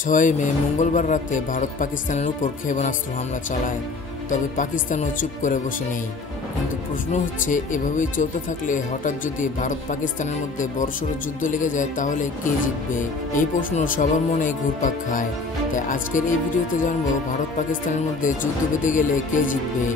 6 মে মঙ্গলবার রাতে ভারত পাকিস্তানের উপর ক্ষেপণাস্ত্র হামলা চালায়। তবে পাকিস্তানও চুপ করে বসে নেই। কিন্তু প্রশ্ন হচ্ছে, এভাবেই চলতে থাকলে হঠাৎ যদি ভারত পাকিস্তানের মধ্যে বড়সড় যুদ্ধ লেগে যায় তাহলে কে জিতবে? এই প্রশ্ন সবার মনে ঘুরপাক খায়। তাই আজকের এই ভিডিওতে জানবো ভারত পাকিস্তানের মধ্যে যুদ্ধ বেঁধে গেলে কে জিতবে।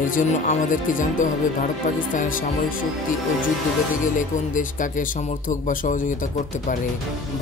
এর জন্য আমাদেরকে জানতে হবে ভারত পাকিস্তানের সামরিক শক্তি ও যুদ্ধ বেঁধে গেলে কোন দেশ কাকে সমর্থক বা সহযোগিতা করতে পারে।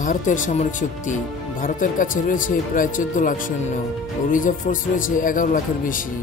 ভারতের সামরিক শক্তি। ভারতের কাছে রয়েছে প্রায় 14 লাখ সৈন্য ও রিজার্ভ ফোর্স রয়েছে 11 লাখের বেশি।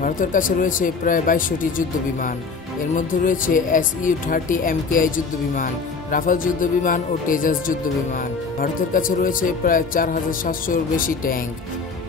ভারতের কাছে রয়েছে প্রায় 2200টি যুদ্ধ বিমান। এর মধ্যে রয়েছে Su-30 MKI যুদ্ধ বিমান, রাফাল যুদ্ধ বিমান ও তেজাস যুদ্ধ বিমান। ভারতের কাছে রয়েছে প্রায় 4700-এর বেশি ট্যাঙ্ক।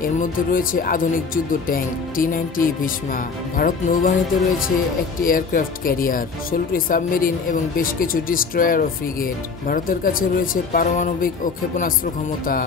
এর মধ্যে রয়েছে আধুনিক যুদ্ধ ট্যাঙ্ক T-90 ভীষ্মা। ভারত নৌবাহিনীতে রয়েছে একটি এয়ারক্রাফট ক্যারিয়ার, 16টি সাবমেরিন এবং বেশ কিছু ডিস্ট্রয়ার ও ফ্রিগেট। ভারতের কাছে রয়েছে পারমাণবিক ও ক্ষেপণাস্ত্র ক্ষমতা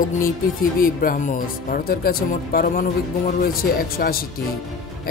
অগ্নি, পৃথিবী, ব্রাহ্মস। ভারতের কাছে মোট পারমাণবিক বোমা রয়েছে 180টি।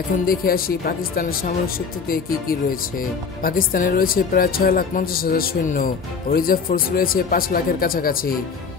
এখন দেখে আসি পাকিস্তানের সামরিক শক্তিতে কি কি রয়েছে। পাকিস্তানে রয়েছে প্রায় 6,50,000 সৈন্য ও রিজার্ভ ফোর্স রয়েছে 5 লাখের কাছাকাছি।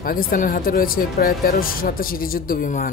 পাকিস্তানের হাতে রয়েছে প্রায় 1387টি যুদ্ধ বিমান।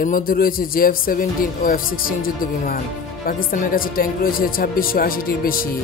এর মধ্যে রয়েছে JF-17 ও F-16 যুদ্ধ বিমান। পাকিস্তানের কাছে ট্যাঙ্ক রয়েছে 2680টির বেশি।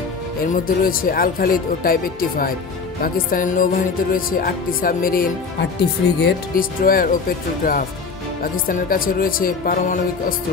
এর মধ্যে রয়েছে আল খালিদ ও টাইপ 85। পাকিস্তানের নৌবাহিনীতে রয়েছে 8টি সাবমেরিন, 8টি ফ্রিগেট, ডিস্ট্রয়ার ও পেট্রোক্রাফট। পাকিস্তানের কাছে রয়েছে পারমাণবিক অস্ত্র,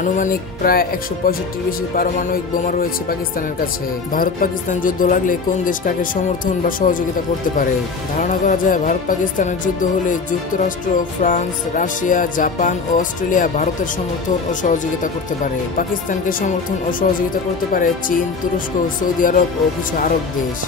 আনুমানিক প্রায় 165টির বেশি পারমাণবিক বোমা রয়েছে পাকিস্তানের কাছে। ভারত পাকিস্তান যুদ্ধ লাগলে কোন দেশ কাকে সমর্থন বা সহযোগিতা করতে পারে? ধারণা করা যায় ভারত পাকিস্তানের যুদ্ধ হলে যুক্তরাষ্ট্র, ফ্রান্স, রাশিয়া, জাপান ও অস্ট্রেলিয়া ভারতের সমর্থন ও সহযোগিতা করতে পারে। পাকিস্তানকে সমর্থন ও সহযোগিতা করতে পারে চীন, তুরস্ক, সৌদি আরব ও কিছু আরব দেশ।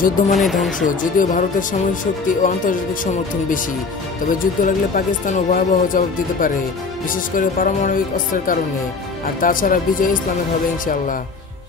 যুদ্ধ মানে ধ্বংস। যদিও ভারতের সামরিক শক্তি ও আন্তর্জাতিক সমর্থন বেশি, তবে যুদ্ধ লাগলে পাকিস্তানও ভয়াবহ জবাব দিতে পারে, বিশেষ করে পারমাণবিক অস্ত্রের কারণে। আর তাছাড়া বিজয় ইসলামের হবে ইনশাআল্লাহ।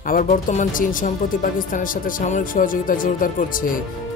আবার বর্তমান চীন সম্প্রতি পাকিস্তানের সাথে সামরিক সহযোগিতা জোরদার করছে,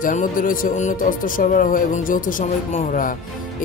যার মধ্যে রয়েছে উন্নত অস্ত্র সরবরাহ এবং যৌথ সামরিক মহড়া।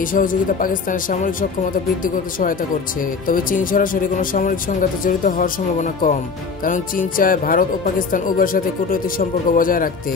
এই সহযোগিতা পাকিস্তানের সামরিক সক্ষমতা বৃদ্ধি করতে সহায়তা করছে। তবে চীন সরাসরি কোনো সামরিক সংঘাতে জড়িত হওয়ার সম্ভাবনা কম, কারণ চীন চায় ভারত ও পাকিস্তান উভয়ের সাথে কূটনৈতিক সম্পর্ক বজায় রাখতে।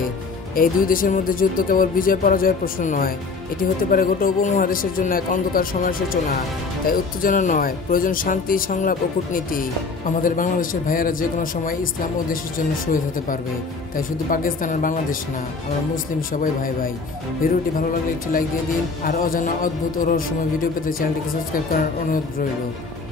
এই দুই দেশের মধ্যে যুদ্ধ কেবল বিজয় পরাজয়ের প্রশ্ন নয়, এটি হতে পারে গোটা উপমহাদেশের জন্য এক অন্ধকার সময়ের সূচনা। তাই উত্তেজনা নয়, প্রয়োজন শান্তি, সংলাপ ও কূটনীতি। আমাদের বাংলাদেশের ভাইয়েরা যে কোনো সময় ইসলাম ও দেশের জন্য শহীদ হতে পারবে। তাই শুধু পাকিস্তান আর বাংলাদেশ না, আমরা মুসলিম সবাই ভাই ভাই। ভিডিওটি ভালো লাগলে একটি লাইক দিয়ে দিন। আর অজানা, অদ্ভুত ও রহস্যময় ভিডিও পেতে চ্যানেলটিকে সাবস্ক্রাইব করার অনুরোধ রইল।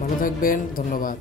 ভালো থাকবেন, ধন্যবাদ।